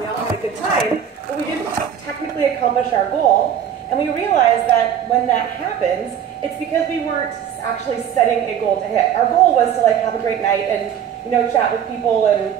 We all had a good time, but we didn't technically accomplish our goal. And we realized that when that happens, it's because we weren't actually setting a goal to hit. Our goal was to like have a great night and chat with people and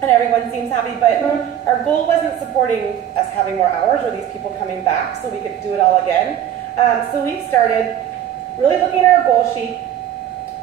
everyone seems happy, but our goal wasn't supporting us having more hours or these people coming back so we could do it all again. So we started really looking at our goal sheet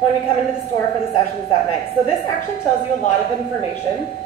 when we come into the store for the sessions that night. So this actually tells you a lot of information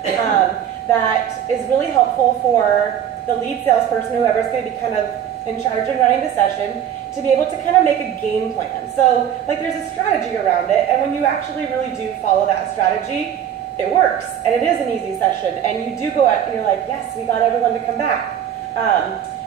that is really helpful for the lead salesperson, whoever's going to be kind of in charge of running the session, to be able to kind of make a game plan. So like there's a strategy around it, and when you actually really do follow that strategy, it works, and it is an easy session, and you do go out and you're like, yes, we got everyone to come back.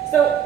So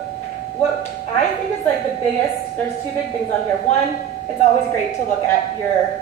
what I think is like the biggest, there's two big things on here. One, it's always great to look at your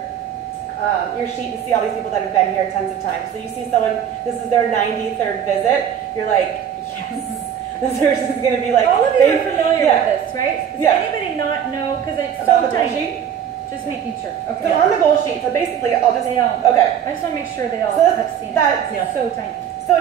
sheet and see all these people that have been here tons of times. So you see someone, this is their 93rd visit, you're like, yes, this person's going to be like... All of you are familiar with this, right? Does anybody not know, because it's about so the goal tiny. sheet? Just making sure. Okay. So on the goal sheet, so basically I'll just... They all. Okay. I just want to make sure they all So have seen that's, it. It's so tiny. So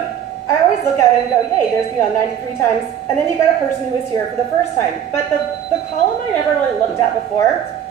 I always look at it and go, yay, there's 93 times, and then you've got a person who was here for the first time. But the column I never really looked at before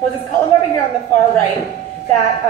was this column over here on the far right that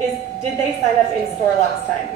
is, did they sign up in store last time?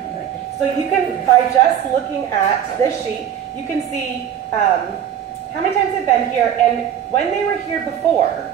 So you can, by just looking at this sheet, you can see how many times they've been here, and when they were here before,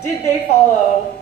did they follow,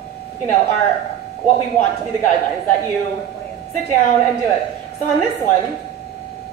what we want to be the guidelines, that you sit down and do it. So on this one,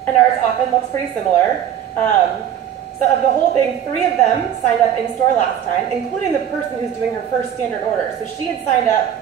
and ours often looks pretty similar, so of the whole thing, 3 of them signed up in store last time, including the person who's doing her first standard order. So she had signed up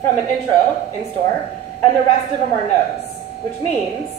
from an intro in store, and the rest of them are no's, which means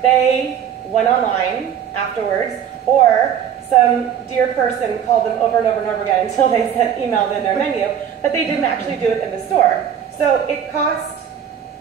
they went online afterwards, or some dear person called them over and over and over again until they emailed in their menu, but they didn't actually do it in the store. So it cost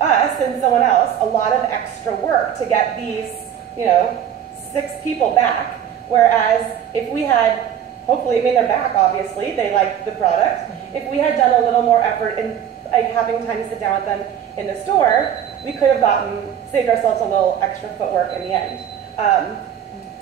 us and someone else a lot of extra work to get these, 6 people back, whereas if we had, hopefully, they're back, obviously, they liked the product. If we had done a little more effort in having time to sit down with them in the store, we could have saved ourselves a little extra footwork in the end.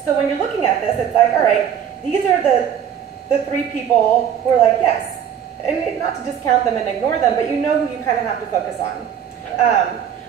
So when you're looking at this, it's like, all right, these are the 3 people who are like, yes. And not to discount them and ignore them, but you know who you kind of have to focus on.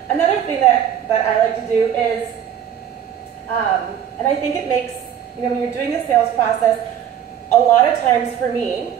Another thing that I like to do is, and I think it makes, when you're doing the sales process, a lot of times for me,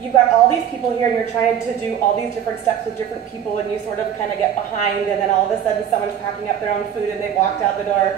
you've got all these people here and you're trying to do all these different steps with different people, and you sort of kind of get behind, and then all of a sudden someone's packing up their own food and they've walked out the door.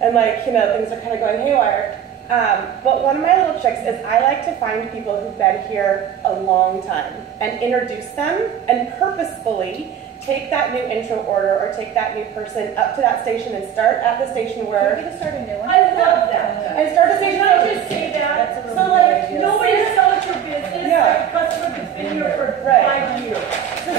And things are kind of going haywire. But one of my little tricks is I like to find people who've been here a long time and introduce them and purposefully take that new intro order or take that new person up to that station and start at the station where... Can we just start a new one? I love that. And start the station... Can I just say that? So like, nobody sells your business, like a customer that's been here for 5 years. So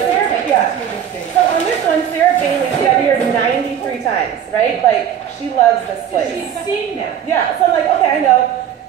So on this one, Sarah Bailey's been here 93 times, right? Like, she loves this place. She's seen that. Yeah, so I'm like, okay,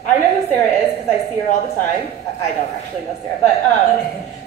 I know who Sarah is because I see her all the time. I don't actually know Sarah, but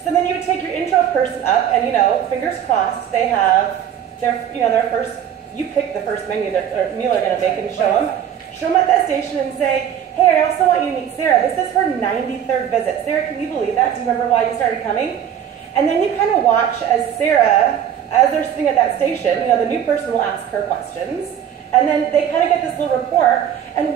so then you would take your intro person up, and fingers crossed, they have their first. You pick the first menu that meal they're going to make and show them at that station and say, hey, I also want you to meet Sarah. This is her 93rd visit. Sarah, can you believe that? Do you remember why you started coming? And then you kind of watch as Sarah, as they're sitting at that station, the new person will ask her questions. And then they kind of get this little rapport. And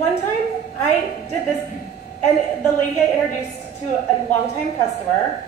one time I did this, and the lady I introduced to a longtime customer,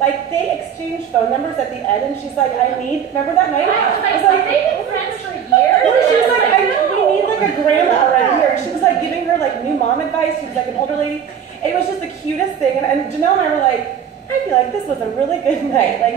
like they exchanged phone numbers at the end, and she's like, remember that night? I was like, they've been friends for years. She was like, we need like a grandma around here. She was like giving her like new mom advice. She was like an older lady. It was just the cutest thing. And Janelle and I were like, I feel like this was a really good night. Like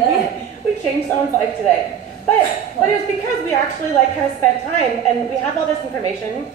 we changed someone's life today. But it was because we actually kind of spent time, and we have all this information,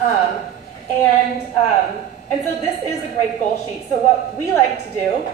and so this is a great goal sheet. So what we like to do,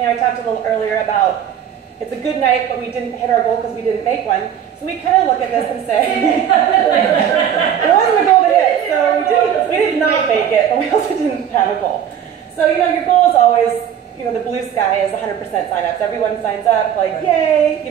I talked a little earlier about it's a good night, but we didn't hit our goal because we didn't make one. So we kind of look at this and say, it wasn't a goal to hit, so we did not make it, but we also didn't have a goal. So your goal is always, the blue sky is 100% sign-ups. Everyone signs up, like, yay,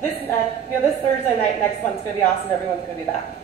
this Thursday night next month's going to be awesome. Everyone's going to be back.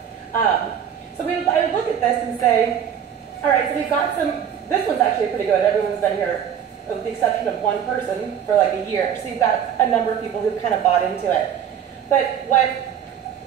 So I would look at this and say, all right, so we've got some. This one's actually pretty good. Everyone's been here, with the exception of one person, for like a year. So you've got a number of people who've kind of bought into it. But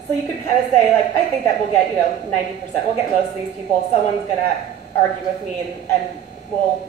so you could kind of say, like, I think that we'll get, 90%. We'll get most of these people. Someone's going to argue with me, and we'll,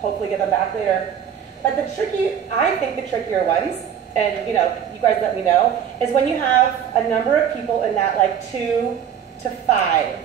hopefully get them back later. But I think the trickier ones, and, you guys let me know, is when you have a number of people in that, like, 2 to 5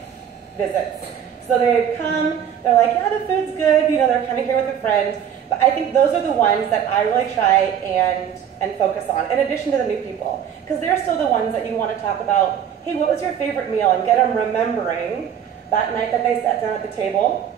visits. So they come, they're like, yeah, the food's good, they're kind of here with a friend. But I think those are the ones that I really try and focus on, in addition to the new people. Because they're still the ones that you want to talk about, hey, what was your favorite meal? And get them remembering that night that they sat down at the table.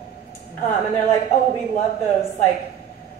And they're like, oh, we love those, like,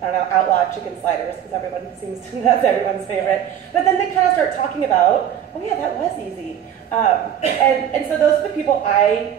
I don't know, outlaw chicken sliders, because everyone seems to, that's everyone's favorite. But then they kind of start talking about, oh yeah, that was easy. And so those are the people I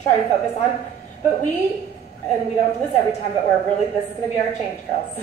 try and focus on. But we don't do this every time, but this is going to be our change, girls.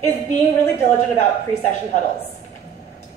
Is being really diligent about pre-session huddles.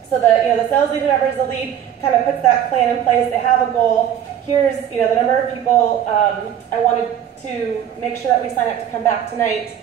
So the sales lead, whoever is the lead, kind of puts that plan in place. They have a goal. Here's the number of people I wanted to make sure that we sign up to come back tonight.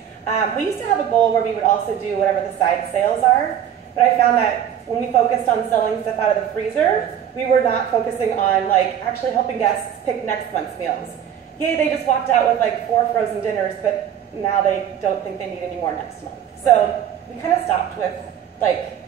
We used to have a goal where we would also do whatever the side sales are, but I found that when we focused on selling stuff out of the freezer, we were not focusing on like actually helping guests pick next month's meals. Yay, they just walked out with like 4 frozen dinners, but now they don't think they need any more next month. So we kind of stopped with like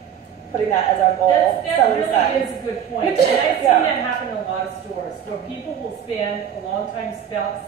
putting that as our goal. That really is a good point. And I've seen that happen in a lot of stores, where people will spend a long time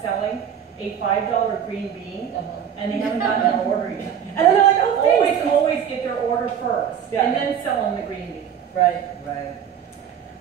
selling a $5 green bean, and they haven't gotten their order yet. And then they're like, oh, thanks. Always get their order first, and then sell them the green bean. Right.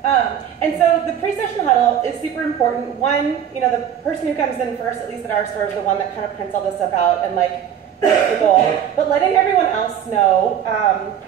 And so the pre-session huddle is super important. One, the person who comes in first, at least at our store, is the one that kind of prints all this stuff out and like the goal. But letting everyone else know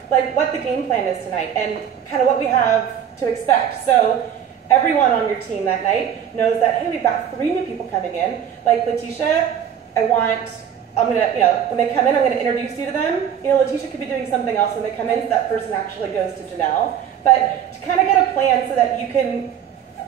like what the game plan is tonight and kind of what we have to expect. So everyone on your team that night knows that, hey, we've got 3 new people coming in. Like Letitia, I'm gonna, when they come in, I'm gonna introduce you to them. Letitia could be doing something else when they come in, so that person actually goes to Janelle. But to kind of get a plan so that you can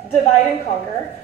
divide and conquer.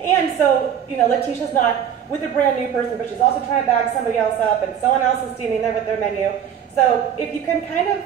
And so, Letitia's not with a brand new person, but she's also trying to bag somebody else up, and someone else is standing there with their menu. So if you can kind of,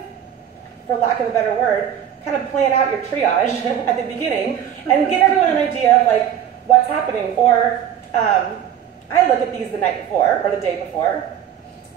for lack of a better word, kind of plan out your triage at the beginning and give everyone an idea of like what's happening. Or I look at these the night before or the day before,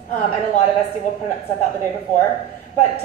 and a lot of us will put stuff out the day before. But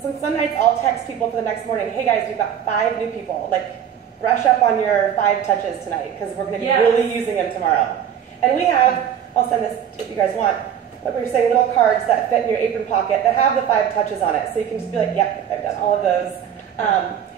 some nights I'll text people for the next morning, hey guys, we've got 5 new people. Like, brush up on your 5 touches tonight because we're going to be really using them tomorrow. And we have, I'll send this if you guys want, what we were saying, little cards that fit in your apron pocket that have the 5 touches on it. So you can just be like, yep, I've done all of those.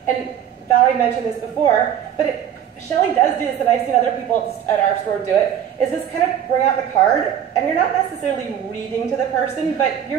And Valerie mentioned this before, but Shelly does do this, and I've seen other people at our store do it, is just kind of bring out the card, and you're not necessarily reading to the person, but it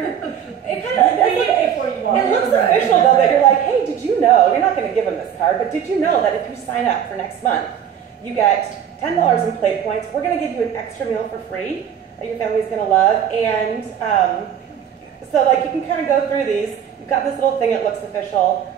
looks official, though, that you're like, hey, did you know, you're not going to give them this card, but did you know that if you sign up for next month, you get $10 in plate points, we're going to give you an extra meal for free that your family's going to love, and so like you can kind of go through these, you've got this little thing that looks official,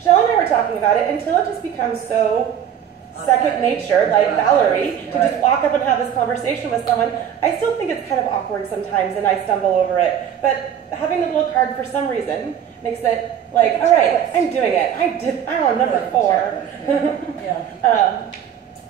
Shell and I were talking about it until it just becomes so second nature, like Valerie, to just walk up and have this conversation with someone. I still think it's kind of awkward sometimes and I stumble over it. But having a little card for some reason makes it like, all right, I'm doing it. I'm on number 4.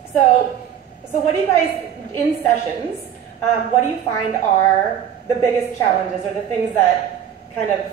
So what do you guys, in sessions, what do you find are the biggest challenges or the things that kind of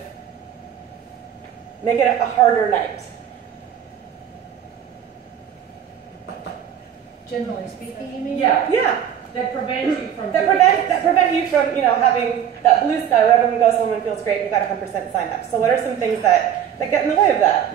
make it a harder night? Generally speaking, you mean? Yeah. That prevent you from prevent you from having that blue sky where everyone goes home and feels great. You've got 100% sign up. So what are some things that get in the way of that?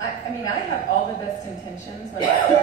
I mean, I have all the best intentions when I start.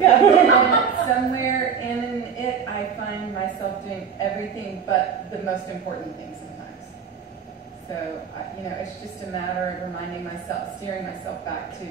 And somewhere in it, I find myself doing everything but the most important things sometimes. So, it's just a matter of reminding myself, steering myself back to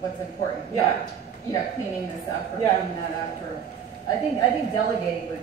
what's important. Yeah. Cleaning this up or cleaning that up. Or I think delegating would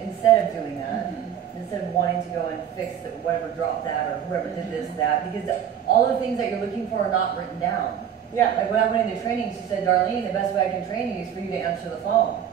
instead of doing that, instead of wanting to go and fix the, whatever dropped that or whoever did this, that, because all the things that you're looking for are not written down. Yeah. Like when I went into training, she said, Darlene, the best way I can train you is for you to answer the phone.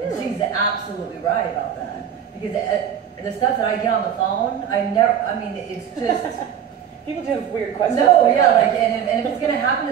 And she's absolutely right about that. Because the stuff that I get on the phone, I mean, it's just... People do have weird questions. No, yeah, like, and if it's gonna happen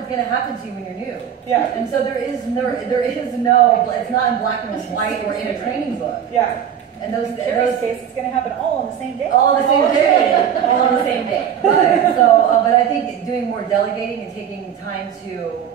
to you when you're new. Yeah. And so there is no, it's not in black and white or in a training book. Yeah. And those case, it's gonna happen all on the same day. all on the same day, all on the same day. But I think doing more delegating and taking time to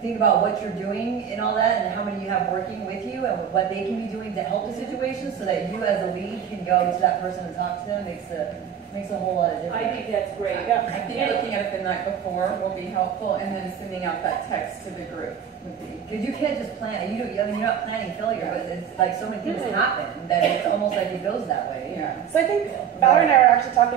think about what you're doing and all that, and how many you have working with you, and what they can be doing to help the situation, so that you as a lead can go to that person and talk to them makes a whole lot of difference. I think that's great. Yeah. I think looking at it the night before will be helpful, and then sending out that text to the group would be. Because you can't just plan. I mean, you're not planning failure, but it's like so many things happen that it's almost like it goes that way. Yeah. So I think Valerie and I were actually talking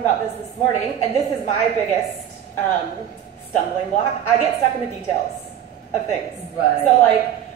about this morning, and this is my biggest stumbling block. I get stuck in the details of things. Right. So like,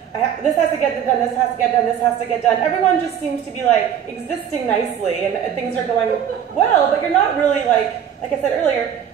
this has to get done, this has to get done, this has to get done. Everyone just seems to be like existing nicely, and things are going well, but you're not really like I said earlier,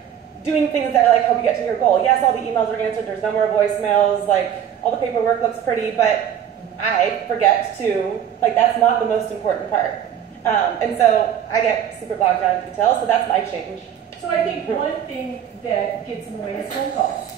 doing things that like help you get to your goal. Yes, all the emails are answered, there's no more voicemails, like all the paperwork looks pretty, but I forget to, like that's not the most important part. And so I get super bogged down in details, so that's my change. So I think one thing that gets in the way is phone calls.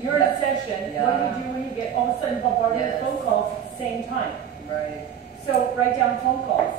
You're in a session, what do you do when you get all of a sudden bombarded with phone calls at the same time? Right. So write down phone calls.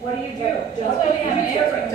What do you do? Don't answer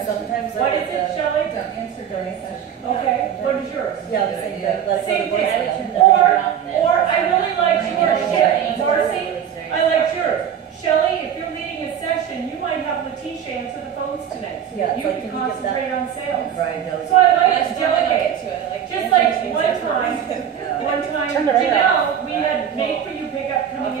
Sometimes. What is it, Shelley? Don't answer during session. Okay, what is yours? Yeah, the same thing. Let it go to Same thing. voicemail. Or I really like yours, Marcy. I like yours. Shelley, if you're leading a session, you might have Letitia answer the phones tonight. So Yeah, you like, can can you get concentrate on sales. Right, delegate. So I like to delegate. Just like one time, Janelle, we had made for you pickup coming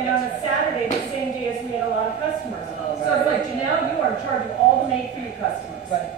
in on a Saturday, the same day as we had a lot of customers. Oh, So it's like, Janelle, you are in charge of all the made for you customers. Right.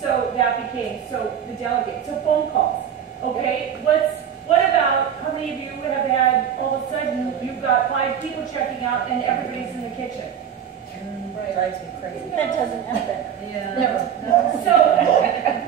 So that became, the delegate, so phone calls. Okay, what about, how many of you have had, all of a sudden, you've got 5 people checking out and everybody's in the kitchen? Drives me crazy. That doesn't happen. Yeah. So,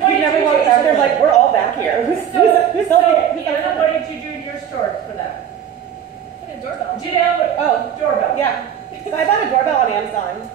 what You did never you walk do? out there like, we're all back here. Who's Anna, what did you do in your store for that? Doorbell. Janelle, Oh. doorbell. Yeah. So I bought a doorbell on Amazon,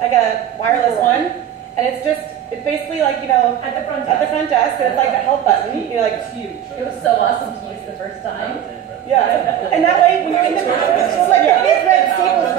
like a wireless one, and it's basically like, At the front at the desk. front desk, and it's like a help button, like, It's huge. It was so awesome to use the first time. yeah. And that way, when you're in the, it's like, it's red staples,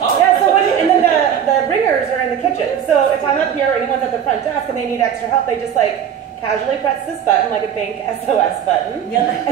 yeah, so and then the ringers are in the kitchen. So if I'm up here or anyone's at the front desk and they need extra help, they just like casually press this button, like a bank SOS button. Yeah.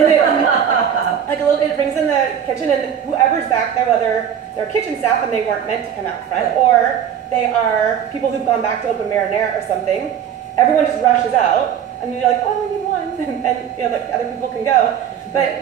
And it rings in the kitchen, and whoever's back there, whether they're kitchen staff and they weren't meant to come out front, or they are people who've gone back to open marinara or something, everyone just rushes out, and you're like, oh, I need one, and like other people can go. But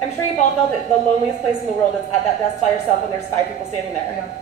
I'm sure you've all felt it, the loneliest place in the world is at that desk by yourself when there's 5 people standing there.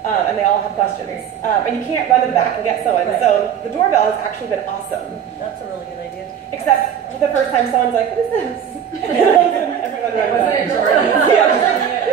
And they all have questions. And you can't run to the back and get someone. So the doorbell has actually been awesome. That's a really good idea. Except the first time someone's like, what is this? Everyone runs Wasn't it out. Jordan?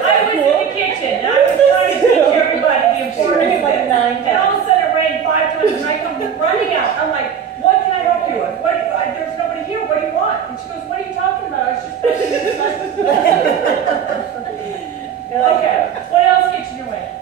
I was in the kitchen, and I was trying to teach everybody the importance of Like it. 9 And all of a times. sudden it rang 5 times, and I come running out. I'm like, what can I help you with? There's nobody here, what do you want? And she goes, what are you talking about? I was just pressing this button. Okay, what else gets in your way?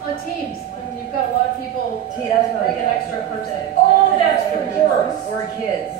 On Teams, when you've got a lot of people, That's really bring an extra person. Oh, that's the worst. Or kids.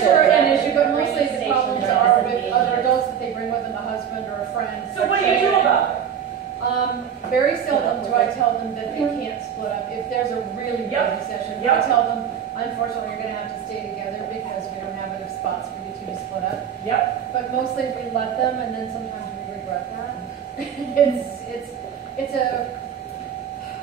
Sure, an issue, but mostly the problems are with other adults that they bring with them, a husband or a friend. So what do you do about it? Very seldom do I tell them that they can't split up. If there's a really busy session, I tell them, unfortunately, you're gonna have to stay together because we don't have enough spots for you two to split up. Yep. But mostly we let them, and then sometimes we regret that.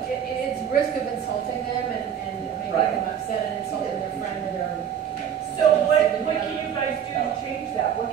It's risk of insulting them and making them upset and insulting their friend or their. So what can you guys do to change that? How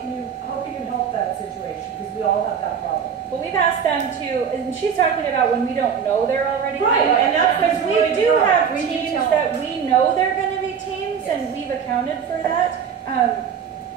can you help that situation? Because we all have that problem. Well, we've asked them to, and she's talking about when we don't know they're already. Right, and that's Because we really do hard. have We do teams tell that we know they're going to be teams, and we've accounted for that.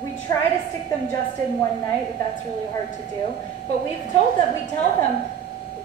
We try to stick them just in one night, but that's really hard to do. But we tell them,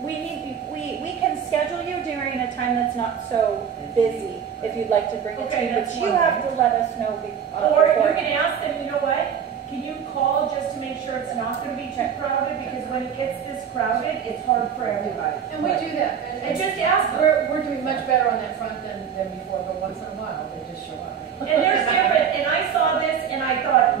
we can schedule you during a time that's not so busy if you'd like to bring a Okay, team, that's but you one have thing. to let us know Or you before. can ask them, you know what, can you call just to make sure it's not gonna be too crowded, because when it gets this crowded, it's hard for everybody. And we do that, And just ask them. we're doing much better on that front than before, but once in a while, they just show up. And there's different, and I saw this and I thought,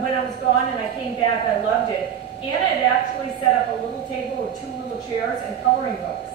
when I was gone and I came back, I loved it. Anna had actually set up a little table with 2 little chairs and coloring books.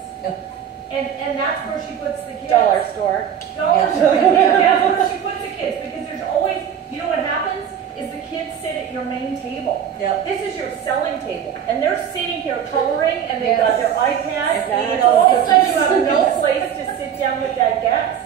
And that's where she puts the kids. Dollar store. Dollar store. That's where she puts the kids, because there's always, you know what happens? Is the kids sit at your main table. Yep. This is your selling table, and they're sitting here coloring, and they've got their iPads, and Exactly. all of a sudden you have no place to sit down with that guest.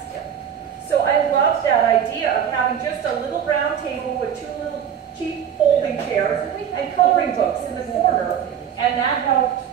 So I love that idea of having just a little round table with 2 little cheap folding chairs and coloring books in the corner, and that helped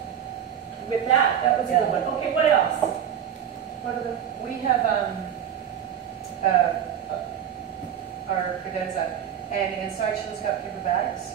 with that. That was a good one. Okay, what else? What are the? We have our credenza, and inside she's got paper bags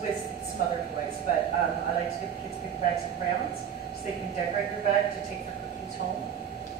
with some other toys. But I like to give the kids paper bags and crayons so they can decorate their bag to take their cookies home.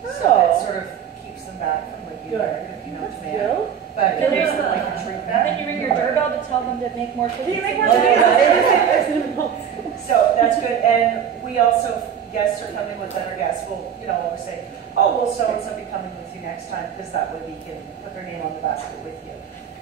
So that sort of keeps them back from like demand. But Can it they- makes them like a treat Then bag. you ring your doorbell to tell them to make more cookies. Do you make more Oh, yeah. cookies? So that's good. And we also, guests are coming with other guests. We'll, always say, oh, will so-and-so be coming with you next time? Because that way we can put their name on the basket with you.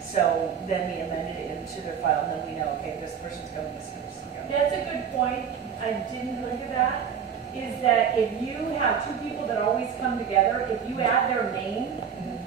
So then we amended it into their file, and then we know, okay, this person's coming, this person's coming. That's a good point. I didn't look at that. Is that if you have 2 people that always come together, if you add their name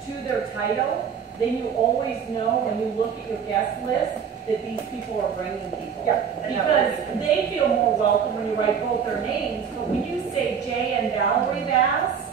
to their title, then you always know when you look at your guest list that these people are bringing people. Yeah. Because they feel more welcome when you write both their names. But when you say Jay and Valerie Bass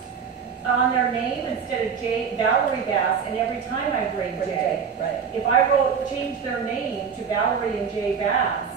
on their name instead of Valerie Bass, and every time I bring Jay, Right. if I change their name to Valerie and Jay Bass,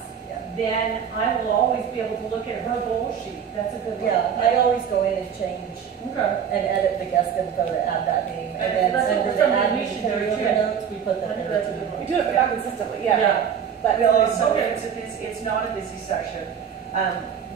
then I will always be able to look at her goal sheet. That's a good one. Yeah, I always go in and change Okay. and edit the guest info to add that name. And then That's under what the something admin we should do carryover too. notes, we put that there too. We do it, but not consistently, yeah. But We also, if it's not a busy session,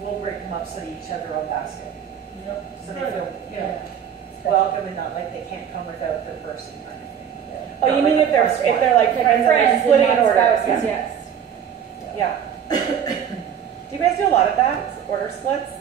we'll break them up so they each have their own basket. So they feel, welcome and not like they can't come without their person or anything. oh, you mean if they're like friends and they're splitting in and not orders? spouses, Yeah. yes. Yeah. Do you guys do a lot of that? Order splits?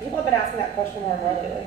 People have been asking that question more and more lately.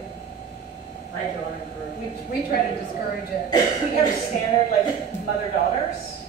I don't agree. We try to discourage it. We have standard like mother-daughters,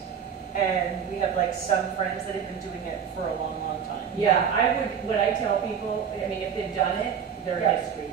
and we have like some friends that have been doing it for a long, long time. Yeah, when I tell people, I mean, if they've done it, they're history.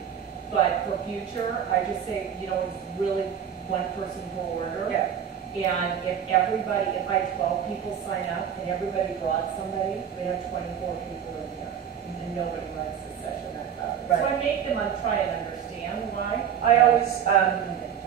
But for future, I just say, it's really one person per order. Yeah. And if I had 12 people sign up and everybody brought somebody, we have 24 people in here. And nobody runs the session that fast. So I make them try and understand why. I always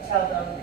tell them,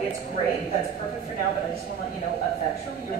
it's great, that's perfect for now, but I just want to let you know, eventually you're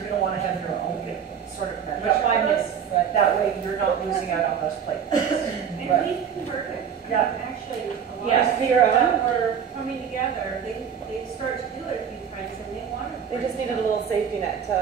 going to want to have your own sort of Which membership I miss. list. That way you're not losing out on those plates. And we converted. Yeah. Actually, a lot Yes. of people that were coming together, they started to do it a few times and they wanted. They just needed a little safety net to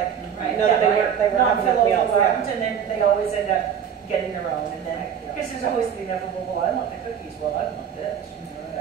Right. know that they were Not having feel meals. overwhelmed, Yeah. and then they always end up getting their own, and then, because there's always the inevitable, well, I want the cookies, well, I want this.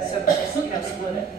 So just, split it.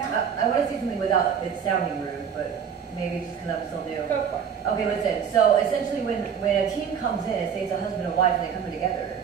I want to say something without it sounding rude, but maybe just because I'm still new. Go for it. Okay, listen. So essentially, when a team comes in, say it's a husband and wife, and they come in together,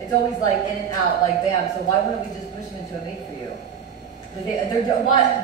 it's always like in and out, like bam. So why wouldn't we just push them into a made for you?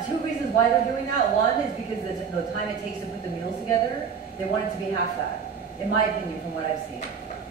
Two reasons why they're doing that. One is because the time it takes to put the meals together, they want it to be half that. In my opinion, from what I've seen,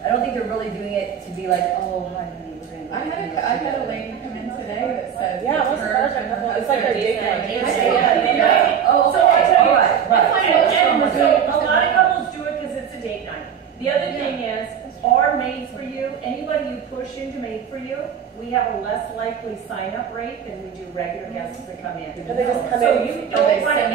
I don't think they're really doing it to be like, oh, honey, we're going to. I had a lady come in today that said, Yeah, it's most of her ours are and her couple- it's like husband a date date night. night. Oh, So I okay, tell you- all right, right. And so a lot of couples do it because it's a date night. The other thing is, our made for you, anybody you push into made for you, we have a less likely sign-up rate than we do regular guests that come in. But they just come So in. you they don't want to send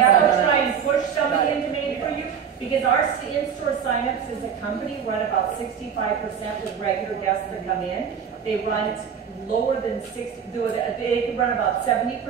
ever someone try and push somebody into made for you, because our in-store signups as a company run about 65% with regular guests that come in. they run lower than 60, they can run about 70%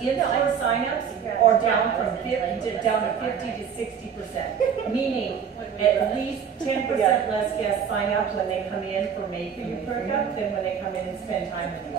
in-store signups, or down from 50 to 60%, meaning at least 10% less guests sign up when they come in for Make For You pickup than when they come in and spend time with you.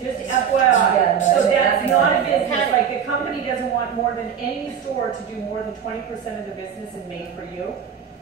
Just FYI, so that's not a business, like the company doesn't want more than any store to do more than 20% of the business in Made For You.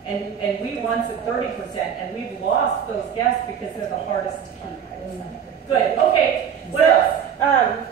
And we once at 30%, and we've lost those guests because they're the hardest to keep. Good, okay, what else?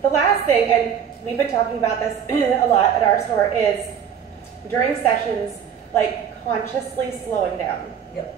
The last thing, and we've been talking about this a lot at our store, is during sessions, like consciously slowing down. Yep.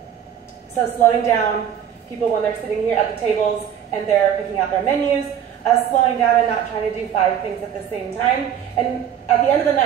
So slowing down people when they're sitting here at the tables and they're picking out their menus, slowing down and not trying to do 5 things at the same time. And at the end of the night,